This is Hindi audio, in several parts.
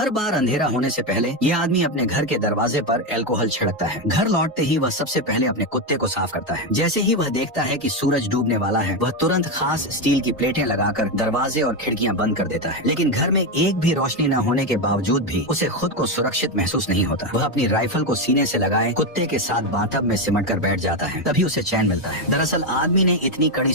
हर बार अंधेरा होने से पहले यह आदमी अपने घर के दरवाजे पर अल्कोहल छिड़कता है। घर लौटते ही वह सबसे पहले अपने कुत्ते को साफ करता है। जैसे ही वह देखता है कि सूरज डूबने वाला है, वह तुरंत खास स्टील की प्लेटें लगाकर दरवाजे और खिड़कियां बंद कर देता है। लेकिन घर में एक भी रोशनी न होने के बावजूद भी उसे खुद को सुरक्षित महसूस नहीं होता। वह अपनी राइफल को सीने से लगाए कुत्ते के साथ बाथटब में सिमट कर बैठ जाता है, तभी उसे चैन मिलता है। दरअसल आदमी ने इतनी कड़ी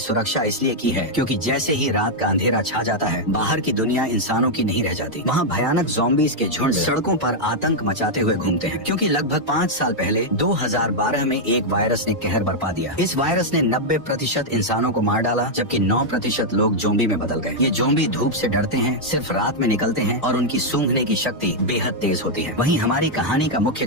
सुरक्षा इसलिए की है क्योंकि जैसे ही रात का अंधेरा छा जाता है, बाहर की दुनिया इंसानों की नहीं रह जाती। वहाँ भयानक ज़ॉम्बीज़ के झुंड सड़कों पर आतंक मचाते हुए घूमते हैं, क्योंकि लगभग 5 साल पहले 2012 में एक वायरस ने कहर बरपा दिया। इस वायरस ने 90% इंसानों को मार डाला, जबकि 9% लोग ज़ॉम्बी में बदल गए। ये ज़ॉम्बी धूप से डरते हैं, सिर्फ रात में निकलते हैं और उनकी सूंघने की शक्ति बेहद तेज होती है। वहीं हमारी कहानी का मुख्य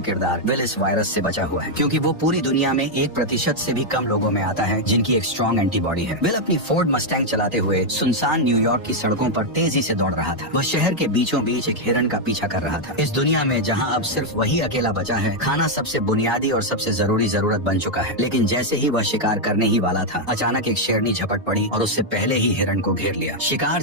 किरदार विल इस वायरस से बचा हुआ है, क्योंकि वो पूरी दुनिया में 1% से भी कम लोगों में आता है जिनकी एक स्ट्रॉन्ग एंटीबॉडी है। विल अपनी फोर्ड मस्टैंग चलाते हुए सुनसान न्यूयॉर्क की सड़कों पर तेजी से दौड़ रहा था। वह शहर के बीचों बीच एक हिरण का पीछा कर रहा था। इस दुनिया में जहाँ अब सिर्फ वही अकेला बचा है, खाना सबसे बुनियादी और सबसे जरूरी जरूरत बन चुका है। लेकिन जैसे ही वह शिकार करने ही वाला था, अचानक एक शेरनी झपट पड़ी और उससे पहले ही हिरण को घेर लिया। शिकार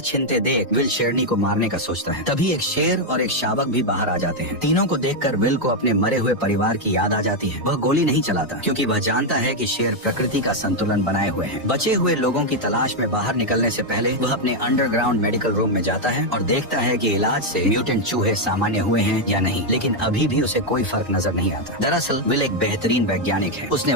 छिनते देख विल शेरनी को मारने का सोचता है, तभी एक शेर और एक शावक भी बाहर आ जाते हैं। तीनों को देखकर विल को अपने मरे हुए परिवार की याद आ जाती है। वह गोली नहीं चलाता, क्योंकि वह जानता है कि शेर प्रकृति का संतुलन बनाए हुए हैं। बचे हुए लोगों की तलाश में बाहर निकलने से पहले वह अपने अंडरग्राउंड मेडिकल रूम में जाता है और देखता है कि इलाज से म्यूटेंट चूहे सामान्य हुए हैं या नहीं, लेकिन अभी भी उसे कोई फर्क नजर नहीं आता। दरअसल विल एक बेहतरीन वैज्ञानिक है। उसने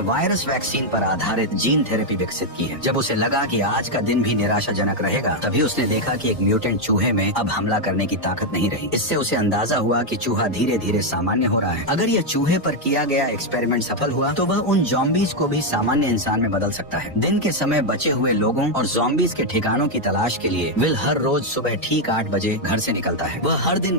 वायरस वैक्सीन पर आधारित जीन थेरेपी विकसित की है। जब उसे लगा कि आज का दिन भी निराशाजनक रहेगा, तभी उसने देखा कि एक म्यूटेंट चूहे में अब हमला करने की ताकत नहीं रही। इससे उसे अंदाजा हुआ कि चूहा धीरे धीरे सामान्य हो रहा है। अगर यह चूहे पर किया गया एक्सपेरिमेंट सफल हुआ तो वह उन ज़ॉम्बीज़ को भी सामान्य इंसान में बदल सकता है। दिन के समय बचे हुए लोगों और ज़ॉम्बीज़ के ठिकानों की तलाश के लिए विल हर रोज सुबह ठीक 8 बजे घर से निकलता है। वह हर दिन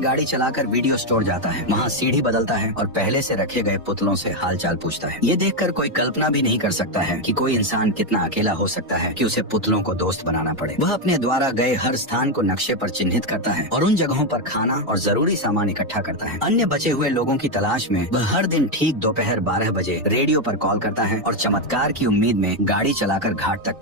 गाड़ी चलाकर वीडियो स्टोर जाता है, वहाँ सीढ़ी बदलता है और पहले से रखे गए पुतलों से हालचाल पूछता है। ये देखकर कोई कल्पना भी नहीं कर सकता है कि कोई इंसान कितना अकेला हो सकता है कि उसे पुतलों को दोस्त बनाना पड़े। वह अपने द्वारा गए हर स्थान को नक्शे पर चिन्हित करता है और उन जगहों पर खाना और जरूरी सामान इकट्ठा करता है। अन्य बचे हुए लोगों की तलाश में वह हर दिन ठीक दोपहर 12 बजे रेडियो पर कॉल करता है और चमत्कार की उम्मीद में गाड़ी चलाकर घाट तक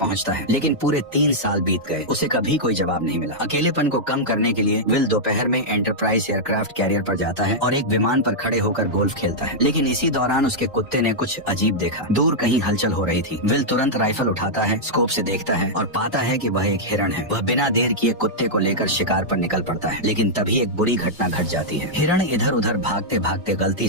पहुंचता है। लेकिन पूरे 3 साल बीत गए, उसे कभी कोई जवाब नहीं मिला। अकेलेपन को कम करने के लिए विल दोपहर में एंटरप्राइज एयरक्राफ्ट कैरियर पर जाता है और एक विमान पर खड़े होकर गोल्फ खेलता है। लेकिन इसी दौरान उसके कुत्ते ने कुछ अजीब देखा। दूर कहीं हलचल हो रही थी। विल तुरंत राइफल उठाता है, स्कोप से देखता है और पाता है कि वह एक हिरण है। वह बिना देर किए कुत्ते को लेकर शिकार पर निकल पड़ता है। लेकिन तभी एक बुरी घटना घट जाती है। हिरण इधर उधर भागते भागते गलती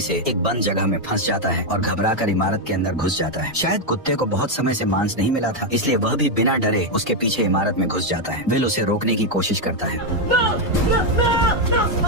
से एक बंद जगह में फंस जाता है और घबराकर इमारत के अंदर घुस जाता है। शायद कुत्ते को बहुत समय से मांस नहीं मिला था, इसलिए वह भी बिना डरे उसके पीछे इमारत में घुस जाता है। विल उसे रोकने की कोशिश करता है।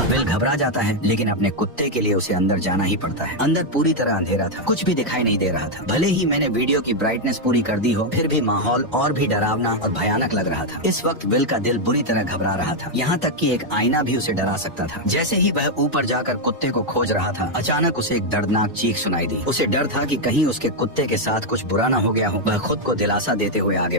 विल घबरा जाता है, लेकिन अपने कुत्ते के लिए उसे अंदर जाना ही पड़ता है। अंदर पूरी तरह अंधेरा था, कुछ भी दिखाई नहीं दे रहा था। भले ही मैंने वीडियो की ब्राइटनेस पूरी कर दी हो, फिर भी माहौल और भी डरावना और भयानक लग रहा था। इस वक्त विल का दिल बुरी तरह घबरा रहा था, यहाँ तक कि एक आईना भी उसे डरा सकता था। जैसे ही वह ऊपर जाकर कुत्ते को खोज रहा था, अचानक उसे एक दर्दनाक चीख सुनाई दी। उसे डर था कि कहीं उसके कुत्ते के साथ कुछ बुरा न हो गया हो। वह खुद को दिलासा देते हुए आगे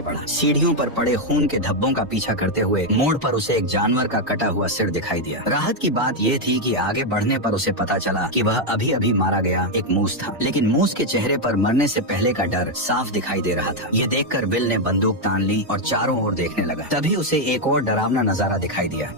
बढ़ा। सीढ़ियों पर पड़े खून के धब्बों का पीछा करते हुए मोड़ पर उसे एक जानवर का कटा हुआ सिर दिखाई दिया। राहत की बात यह थी कि आगे बढ़ने पर उसे पता चला कि वह अभी अभी मारा गया एक मूस था। लेकिन मूस के चेहरे पर मरने से पहले का डर साफ दिखाई दे रहा था। ये देखकर विल ने बंदूक तान ली और चारों ओर देखने लगा। तभी उसे एक और डरावना नजारा दिखाई दिया।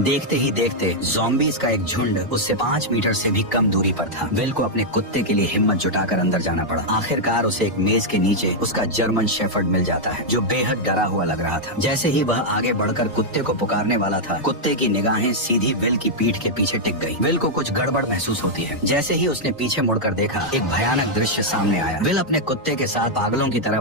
देखते ही देखते ज़ॉम्बीज़ का एक झुंड उससे 5 मीटर से भी कम दूरी पर था। विल को अपने कुत्ते के लिए हिम्मत जुटाकर अंदर जाना पड़ा। आखिरकार उसे एक मेज के नीचे उसका जर्मन शेफर्ड मिल जाता है, जो बेहद डरा हुआ लग रहा था। जैसे ही वह आगे बढ़कर कुत्ते को पुकारने वाला था, कुत्ते की निगाहें सीधी विल की पीठ के पीछे टिक गई। विल को कुछ गड़बड़ महसूस होती है। जैसे ही उसने पीछे मुड़कर देखा, एक भयानक दृश्य सामने आया। विल अपने कुत्ते के साथ पागलों की तरह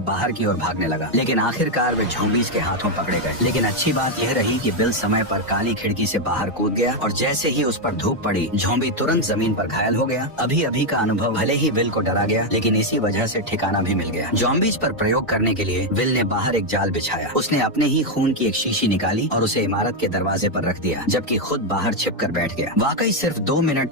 बाहर की ओर भागने लगा, लेकिन आखिरकार वे ज़ॉम्बीज़ के हाथों पकड़े गए। लेकिन अच्छी बात यह रही कि विल समय पर काली खिड़की से बाहर कूद गया और जैसे ही उस पर धूप पड़ी, ज़ॉम्बी तुरंत जमीन पर घायल हो गया। अभी अभी का अनुभव भले ही विल को डरा गया, लेकिन इसी वजह से ठिकाना भी मिल गया। ज़ॉम्बीज़ पर प्रयोग करने के लिए विल ने बाहर एक जाल बिछाया। उसने अपने ही खून की एक शीशी निकाली और उसे इमारत के दरवाजे पर रख दिया, जबकि खुद बाहर छिपकर बैठ गया। वाकई सिर्फ 2 मिनट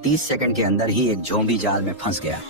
30 सेकंड के अंदर ही एक ज़ॉम्बी जाल में फंस गया।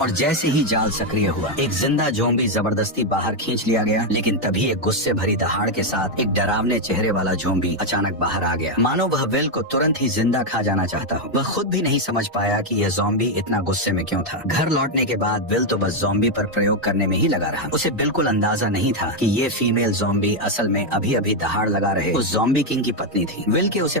और जैसे ही जाल सक्रिय हुआ, एक जिंदा ज़ॉम्बी जबरदस्ती बाहर खींच लिया गया। लेकिन तभी एक गुस्से भरी दहाड़ के साथ एक डरावने चेहरे वाला ज़ॉम्बी अचानक बाहर आ गया, मानो वह विल को तुरंत ही जिंदा खा जाना चाहता हो। वह खुद भी नहीं समझ पाया कि यह ज़ॉम्बी इतना गुस्से में क्यों था। घर लौटने के बाद विल तो बस ज़ॉम्बी पर प्रयोग करने में ही लगा रहा। उसे बिल्कुल अंदाजा नहीं था कि ये फीमेल ज़ॉम्बी असल में अभी अभी दहाड़ लगा रहे उस ज़ॉम्बी किंग की पत्नी थी। विल के उसे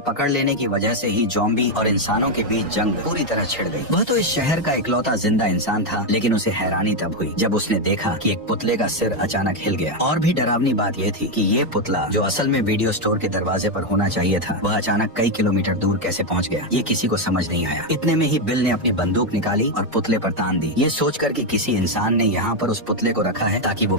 पकड़ लेने की वजह से ही ज़ॉम्बी और इंसानों के बीच जंग पूरी तरह छिड़ गई। वह तो इस शहर का इकलौता जिंदा इंसान था, लेकिन उसे हैरानी तब हुई जब उसने देखा कि एक पुतले का सिर अचानक हिल गया। और भी डरावनी बात यह थी कि ये पुतला जो असल में वीडियो स्टोर के दरवाजे पर होना चाहिए था, वह अचानक कई किलोमीटर दूर कैसे पहुंच गया, ये किसी को समझ नहीं आया। इतने में ही बिल ने अपनी बंदूक निकाली और पुतले पर तान दी, ये सोचकर कि किसी इंसान ने यहाँ पर उस पुतले को रखा है ताकि वो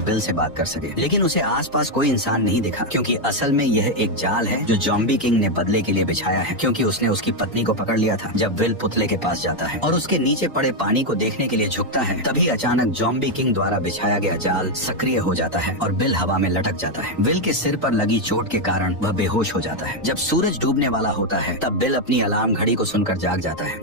बिल से बात कर सके। लेकिन उसे आसपास कोई इंसान नहीं दिखा, क्योंकि असल में यह एक जाल है जो ज़ॉम्बी किंग ने बदले के लिए बिछाया है, क्योंकि उसने उसकी पत्नी को पकड़ लिया था। जब विल पुतले के पास जाता है और उसके नीचे पड़े पानी को देखने के लिए झुकता है, तभी अचानक ज़ॉम्बी किंग द्वारा बिछाया गया जाल सक्रिय हो जाता है और बिल हवा में लटक जाता है। विल के सिर पर लगी चोट के कारण वह बेहोश हो जाता है। जब सूरज डूबने वाला होता है, तब बिल अपनी अलार्म घड़ी को सुनकर जाग जाता है।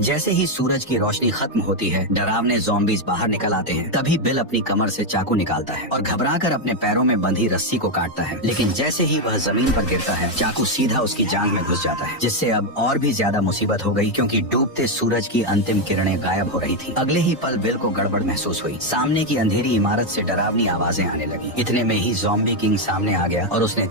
जैसे ही सूरज की रोशनी खत्म होती है, डरावने ज़ॉम्बीज बाहर निकल आते हैं। तभी बिल अपनी कमर से चाकू निकालता है और घबराकर अपने पैरों में बंधी रस्सी को काटता है। लेकिन जैसे ही वह जमीन पर गिरता है, चाकू सीधा उसकी जांघ में घुस जाता है, जिससे अब और भी ज्यादा मुसीबत हो गई, क्योंकि डूबते सूरज की अंतिम किरणें गायब हो रही थी। अगले ही पल बिल को गड़बड़ महसूस हुई। सामने की अंधेरी इमारत से डरावनी आवाजें आने लगी। इतने में ही ज़ॉम्बी किंग सामने आ गया और उसने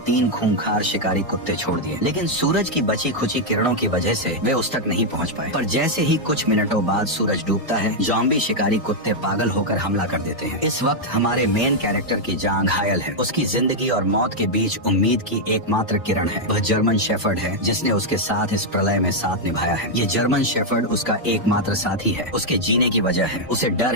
3 खूंखार शिकारी कुत्ते छोड़ दिए। लेकिन सूरज की बची खुची किरणों की वजह से वे उस तक नहीं पहुंच पाए। पर जैसे ही कुछ मिनटों बाद सूरज डूबता है, ज़ॉम्बी शिकारी कुत्ते पागल होकर हमला कर देते हैं। इस वक्त हमारे मेन कैरेक्टर की जान घायल है। उसकी जिंदगी और मौत के बीच उम्मीद की एकमात्र किरण है। वह जर्मन शेफर्ड है, जिसने उसके साथ इस प्रलय में साथ निभाया है। ये जर्मन शेफर्ड उसका एकमात्र साथी है, उसके जीने की वजह है। उसे डर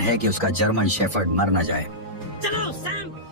है कि उसका जर्मन शेफर्ड मर न जाए।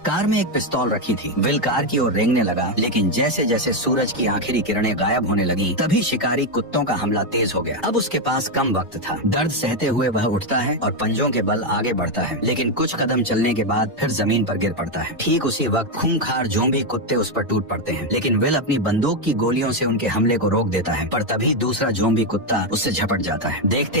कार में एक पिस्तौल रखी थी। विल कार की ओर रेंगने लगा, लेकिन जैसे जैसे सूरज की आखिरी किरणें गायब होने लगी, तभी शिकारी कुत्तों का हमला तेज हो गया। अब उसके पास कम वक्त था। दर्द सहते हुए वह उठता है और पंजों के बल आगे बढ़ता है, लेकिन कुछ कदम चलने के बाद फिर जमीन पर गिर पड़ता है। ठीक उसी वक्त खूंखार ज़ॉम्बी कुत्ते उस पर टूट पड़ते हैं, लेकिन विल अपनी बंदूक की गोलियों से उनके हमले को रोक देता है। पर तभी दूसरा ज़ॉम्बी कुत्ता उससे झपट जाता है। देखते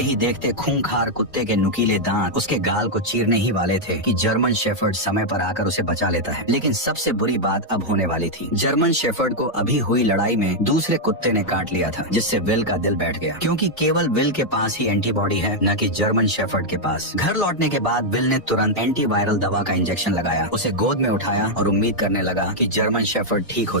ही देखते खूंखार कुत्ते के नुकीले दांत उसके गाल को चीरने ही वाले थे कि जर्मन शेफर्ड समय पर आकर उसे बचा लेता है। लेकिन सबसे बुरी बात अब होने वाली थी। जर्मन शेफर्ड को अभी हुई लड़ाई में दूसरे कुत्ते ने काट लिया था, जिससे विल का दिल बैठ गया, क्योंकि केवल विल के पास ही एंटीबॉडी है, न कि जर्मन शेफर्ड के पास। घर लौटने के बाद विल ने तुरंत एंटीवायरल दवा का इंजेक्शन लगाया, उसे गोद में उठाया और उम्मीद करने लगा कि जर्मन शेफर्ड ठीक हो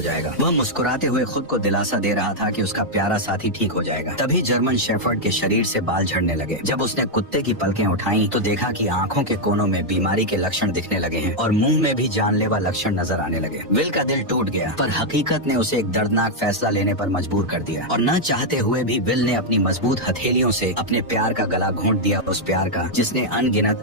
जाएगा। वह मुस्कुराते हुए खुद को दिलासा दे रहा था कि उसका प्यारा साथी ठीक हो जाएगा। तभी जर्मन शेफर्ड के शरीर से बाल झड़ने लगे। जब उसने कुत्ते की पलकें उठाई तो देखा कि आंखों के कोनों में बीमारी के लक्षण दिखने लगे हैं और मुंह में भी जानलेवा लक्षण नजर आने लगे। विल का दिल टूट गया, पर हकीकत ने उसे एक दर्दनाक फैसला लेने पर मजबूर कर दिया और न चाहते हुए भी विल ने अपनी मजबूत हथेलियों से अपने प्यार का गला घोंट दिया। उस प्यार का जिसने अनगिनत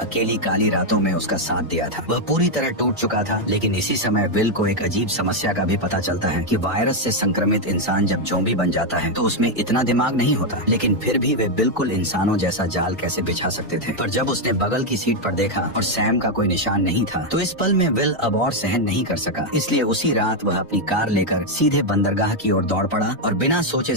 अकेली काली रातों में उसका साथ दिया था। वह पूरी तरह टूट चुका था। लेकिन इसी समय विल को एक अजीब समस्या का भी पता चलता है कि वायरस से संक्रमित इंसान जब ज़ॉम्बी बन जाता है तो उसमें इतना दिमाग नहीं होता, लेकिन फिर भी वे बिल्कुल इंसानों जैसा जाल कैसे बिछा सकते थे। पर जब उसने बगल की सीट पर देखा और सैम का कोई निशान नहीं था, तो इस पल में विल अब और सहन नहीं कर सका। इसलिए उसी रात वह अपनी कार लेकर सीधे बंदरगाह की ओर दौड़ पड़ा और बिना सोचे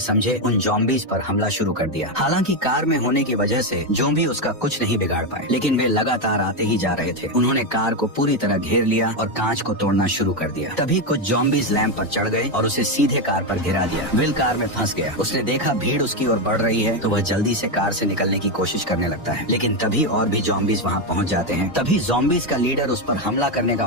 समझे उन ज़ॉम्बीज पर हमला शुरू कर दिया। हालांकि कार में होने की वजह से ज़ॉम्बी उसका कुछ नहीं बिगाड़ पाए, लेकिन वे लगातार आते ही जा रहे थे। उन्होंने कार को पूरी तरह घेर लिया और कांच को तोड़ना शुरू कर दिया। तभी कुछ ज़ॉम्बीज लैंप पर चढ़ गए और उसे सीधे कार पर गिरा दिया। विल कार में फंस गया। उसने देखा भीड़ उसकी ओर बढ़ रही है, तो वह जल्दी से कार से निकलने की कोशिश करने लगता है, लेकिन तभी और भी ज़ॉम्बीज वहाँ पहुँच जाते हैं। तभी ज़ॉम्बीज का लीडर उस पर हमला करने का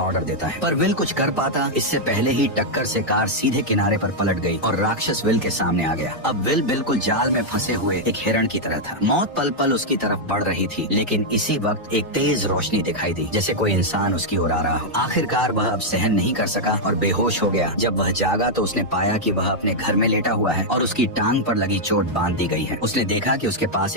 ऑर्डर देता है, पर विल कुछ कर पाता इससे पहले ही टक्कर से कार सीधे किनारे पर पलट गई और राक्षस विल के सामने आ गया। अब विल बिल्कुल जाल में फंसे हुए एक हिरण की तरह था। मौत पल पल उसकी तरफ बढ़ रही थी, लेकिन इसी वक्त एक तेज रोशनी दिखाई दी, जैसे कोई इंसान उसकी ओर आ रहा हो। आखिरकार वह अब सहन नहीं कर सका और बेहोश हो गया। जब वह जागा तो उसने पाया कि वह अपने घर में लेटा हुआ है और उसकी टांग पर लगी चोट बांध दी गई है। उसने देखा कि उसके पास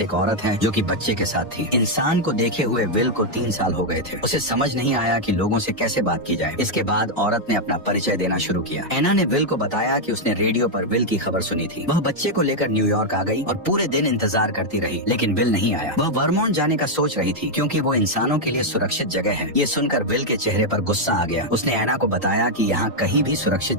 एक औरत है जो कि बच्चे के साथ थी। इंसान को देखे हुए विल को 3 साल हो गए थे। उसे समझ नहीं आया कि लोगों से कैसे बात की जाए। इसके बाद औरत ने अपना परिचय देना शुरू किया। एना ने विल को बताया कि उसने रेडियो पर विल की खबर सुनी थी। वह बच्चे को लेकर न्यूयॉर्क आ गई और पूरे दिन इंतजार करती रही, लेकिन विल नहीं आया। वह वर्मोंट जाने का सोच रही थी क्योंकि वो इंसानों के लिए सुरक्षित जगह है। ये सुनकर विल के चेहरे पर गुस्सा आ गया। उसने एना को बताया कि यहाँ कहीं भी सुरक्षित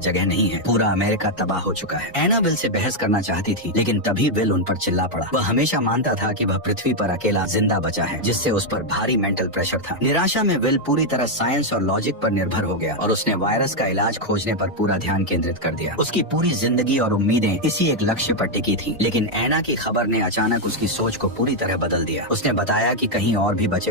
जगह नहीं है, पूरा अमेरिका तबाह हो चुका है। एना विल से बहस करना चाहती थी, लेकिन तभी विल उन पर चिल्ला पड़ा। वह हमेशा मानता था कि वह पृथ्वी पर अकेला जिंदा बचा है, जिससे उस पर भारी मेंटल प्रेशर था। निराशा में विल पूरी तरह साइंस और लॉजिक पर निर्भर हो गया और उसने वायरस का इलाज खोजने पर पूरा ध्यान केंद्रित कर दिया। उसकी पूरी जिंदगी और उम्मीदें इसी एक लक्ष्य पर टिकी थी। लेकिन एना की खबर ने अचानक उसकी सोच को पूरी तरह बदल दिया। उसने बताया कि कहीं और भी बचे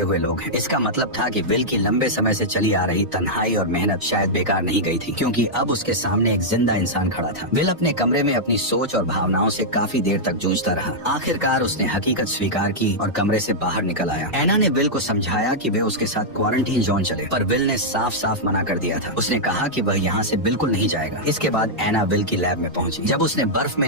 हुए लोग हैं। इसका मतलब था कि विल की लंबे समय से चली आ रही तन्हाई और मेहनत शायद बेकार नहीं गई थी, क्योंकि अब उसके सामने एक जिंदा इंसान खड़ा था। विल अपने कमरे में अपनी सोच और भावनाओं से काफी देर तक जूझता रहा। आखिरकार उसने हकीकत स्वीकार की और कमरे से बाहर निकल आया। एना ने विल को समझाया कि वे उसके साथ क्वारंटीन जोन चले, पर विल ने साफ साफ मना कर दिया था। उसने कहा कि वह यहाँ से बिल्कुल नहीं जाएगा। इसके बाद एना विल की लैब में पहुंची। जब उसने बर्फ में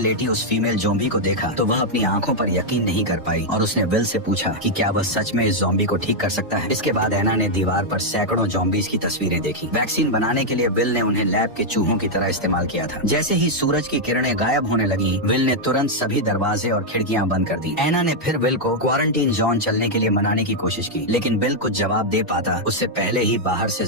लेटी उस फीमेल ज़ॉम्बी को देखा तो वह अपनी आंखों पर यकीन नहीं कर पाई और उसने विल से पूछा कि क्या वह सच में इस ज़ॉम्बी को ठीक कर सकता है। इसके बाद एना ने दीवार पर सैकड़ों ज़ॉम्बीज की तस्वीरें देखी। वैक्सीन बनाने के लिए विल ने उन्हें लैब के चूहों की तरह इस्तेमाल किया था। जैसे ही सूरज की किरणें गायब होने लगी, विल ने तुरंत सभी दरवाजे और खिड़कियां बंद कर दी। एना ने फिर विल को क्वारंटीन जोन चलने के लिए मनाने की कोशिश की, लेकिन विल कुछ जवाब दे पाता उससे पहले ही बाहर से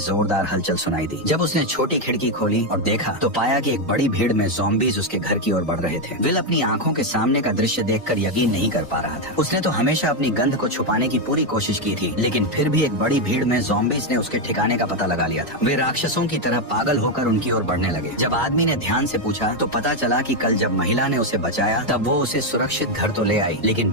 जोरदार हलचल सुनाई दी। जब उसने छोटी खिड़की खोली और देखा तो पाया कि एक बड़ी भीड़ में ज़ॉम्बीज उसके घर की ओर बढ़ रहे थे। विल अपनी आंखों के सामने का दृश्य देखकर यकीन नहीं कर पा रहा था। उसने तो हमेशा अपनी गंध को छुपाने की पूरी कोशिश की थी, लेकिन फिर भी एक बड़ी भीड़ में ज़ॉम्बीज ने उसके ठिकाने का पता लगा लिया था। वे राक्षसों की तरह पागल होकर उनकी ओर बढ़ने लगे। जब आदमी ने ध्यान से पूछा तो पता चला कि कल जब महिला ने उसे बचाया तब वो उसे सुरक्षित घर तो ले आई, लेकिन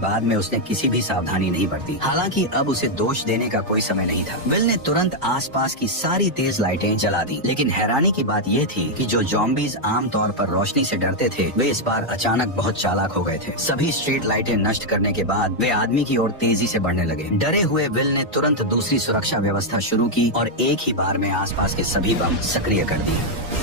बाद में उसने किसी भी सावधानी नहीं बरती। हालांकि अब उसे दोष देने का कोई समय नहीं था। विल ने तुरंत आसपास की सारी तेज लाइटें जला दी, लेकिन हैरानी की बात यह थी कि जो ज़ॉम्बीज आमतौर पर रोशनी से डरते थे, वे इस बार अचानक बहुत चालाक हो गए थे। सभी स्ट्रीट लाइटें नष्ट करने के बाद वे आदमी की ओर तेजी से बढ़ने लगे। डरे हुए विल ने तुरंत दूसरी सुरक्षा व्यवस्था शुरू की और एक ही बार में आसपास के सभी बम सक्रिय कर दिए।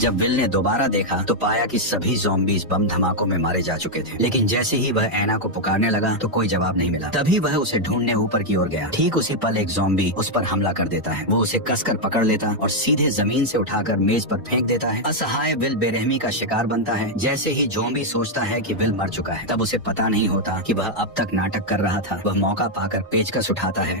जब विल ने दोबारा देखा तो पाया कि सभी ज़ॉम्बीज बम धमाकों में मारे जा चुके थे, लेकिन जैसे ही वह एना को पुकारने लगा तो कोई जवाब नहीं मिला। तभी वह उसे ढूंढने ऊपर की ओर गया। ठीक उसी पल एक ज़ॉम्बी उस पर हमला कर देता है। वो उसे कसकर पकड़ लेता और सीधे जमीन से उठाकर मेज पर फेंक देता है। असहाय विल बेरहमी का शिकार बनता है। जैसे ही ज़ॉम्बी सोचता है कि विल मर चुका है, तब उसे पता नहीं होता कि वह अब तक नाटक कर रहा था। वह मौका पाकर पेचकस उठाता है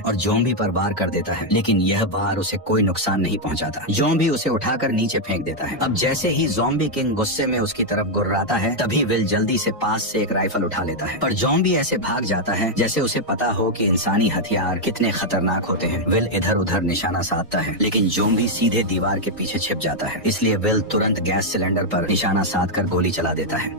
और ज़ॉम्बी पर वार कर देता है, लेकिन यह वार उसे कोई नुकसान नहीं पहुंचाता। ज़ॉम्बी उसे उठाकर नीचे फेंक देता है। अब जैसे ही ज़ॉम्बी किंग गुस्से में उसकी तरफ गुर्राता है, तभी विल जल्दी से पास से एक राइफल उठा लेता है, पर ज़ॉम्बी ऐसे भाग जाता है जैसे उसे पता हो कि इंसानी हथियार कितने खतरनाक होते हैं। विल इधर उधर निशाना साधता है, लेकिन ज़ॉम्बी सीधे दीवार के पीछे छिप जाता है। इसलिए विल तुरंत गैस सिलेंडर पर निशाना साधकर गोली चला देता है।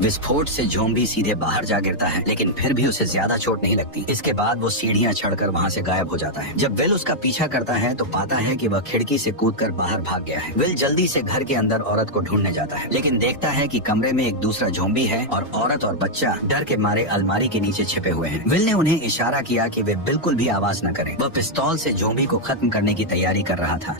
विस्फोट से ज़ॉम्बी सीधे बाहर जा गिरता है, लेकिन फिर भी उसे ज्यादा चोट नहीं लगती। इसके बाद वो सीढ़ियां चढ़कर वहाँ से गायब हो जाता है। जब विल उसका पीछा करता है तो पाता है कि वह खिड़की से कूदकर बाहर भाग गया है। विल जल्दी से घर के अंदर औरत को ढूंढने जाता है, लेकिन देखता है कि कमरे में एक दूसरा ज़ॉम्बी है और औरत और बच्चा डर के मारे अलमारी के नीचे छिपे हुए हैं। विल ने उन्हें इशारा किया कि वे बिल्कुल भी आवाज न करें। वह पिस्तौल से ज़ॉम्बी को खत्म करने की तैयारी कर रहा था,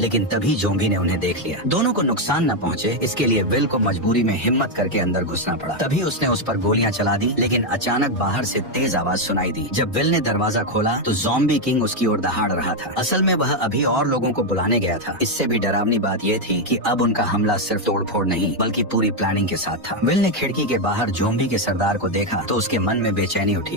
लेकिन तभी ज़ॉम्बी ने उन्हें देख लिया। दोनों को नुकसान न पहुँचे इसके लिए विल को मजबूरी में हिम्मत करके अंदर घुसना पड़ा। तभी उसने उस पर गोलियां चला दी, लेकिन अचानक बाहर से तेज आवाज सुनाई दी। जब विल ने दरवाजा खोला तो ज़ॉम्बी किंग उसकी ओर दहाड़ रहा था। असल में वह अभी और लोगों को बुलाने गया था। इससे भी डरावनी बात यह थी कि अब उनका हमला सिर्फ तोड़फोड़ नहीं बल्कि पूरी प्लानिंग के साथ था। विल ने खिड़की के बाहर ज़ॉम्बी के सरदार को देखा तो उसके मन में बेचैनी उठी,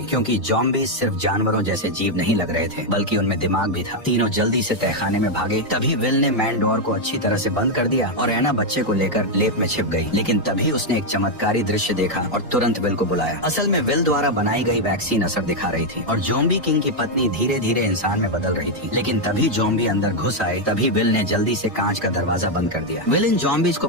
क्योंकि ज़ॉम्बी सिर्फ जानवरों जैसे जीव नहीं लग रहे थे, बल्कि उनमें दिमाग भी था। तीनों जल्दी से तहखाने में भागे। तभी विल ने मैन डोर को अच्छी तरह से बंद कर दिया और एना बच्चे को लेकर लेप में छिप गई। लेकिन तभी उसने एक चमत्कारी दृश्य देखा और तुरंत विल को बुलाया। असल में विल द्वारा बनाई गई वैक्सीन असर दिखा रही थी और ज़ॉम्बी किंग की पत्नी धीरे धीरे इंसान में बदल रही थी। लेकिन तभी ज़ॉम्बी अंदर घुस आए। तभी विल ने जल्दी से कांच का दरवाजा बंद कर दिया। विल इन ज़ॉम्बीज को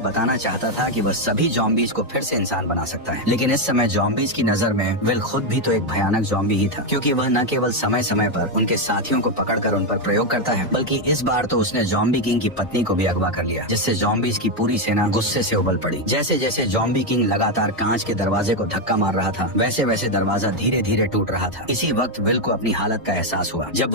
बताना चाहता था कि वह सभी ज़ॉम्बीज को फिर से इंसान बना सकता है, लेकिन इस समय ज़ॉम्बीज की नजर में विल खुद भी तो एक भयानक ज़ॉम्बी ही था, क्योंकि वह न केवल समय समय पर उनके साथियों को पकड़कर उन पर प्रयोग करता है, बल्कि इस बार तो उसने ज़ॉम्बी किंग की पत्नी को भी अगवा कर लिया, जिससे ज़ॉम्बीज की पूरी सेना गुस्से से उबल पड़ी। जैसे जैसे ज़ॉम्बी किंग लगातार कांच सूरज के दरवाजे को धक्का मार रहा था, वैसे वैसे दरवाजा धीरे धीरे टूट रहा था। इसी वक्त विल को अपनी हालत का एहसास हुआ। जब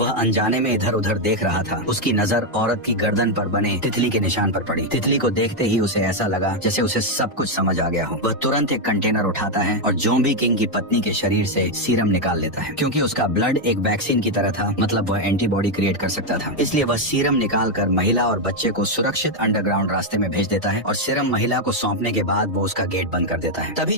वह अनजाने में इधर उधर देख रहा था, उसकी नजर औरत की गर्दन पर बने तितली के निशान पर पड़ी। तितली को देखते ही उसे ऐसा लगा जैसे उसे सब कुछ समझ आ गया हो। वह तुरंत एक कंटेनर उठाता है और ज़ॉम्बी किंग की पत्नी के शरीर से सीरम निकाल लेता है। क्योंकि उसका ब्लड एक वैक्सीन की तरह था, मतलब वह एंटीबॉडी क्रिएट कर सकता था, इसलिए वह सीरम निकाल कर महिला और बच्चे को सुरक्षित अंडरग्राउंड रास्ते में भेज देता है और सीरम महिला को सौंपने के बाद वो उसका गेट बंद कर देता है। तभी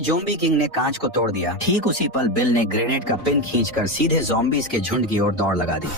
ज़ॉम्बी किंग ने कांच को तोड़ दिया। ठीक उसी पल बिल ने ग्रेनेड का पिन खींचकर सीधे ज़ॉम्बीज के झुंड की ओर दौड़ लगा दी।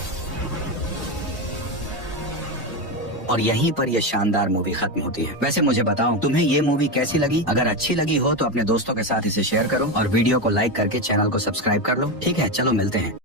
और यहीं पर यह शानदार मूवी खत्म होती है। वैसे मुझे बताओ, तुम्हें ये मूवी कैसी लगी? अगर अच्छी लगी हो तो अपने दोस्तों के साथ इसे शेयर करो और वीडियो को लाइक करके चैनल को सब्सक्राइब कर लो। ठीक है, चलो मिलते हैं।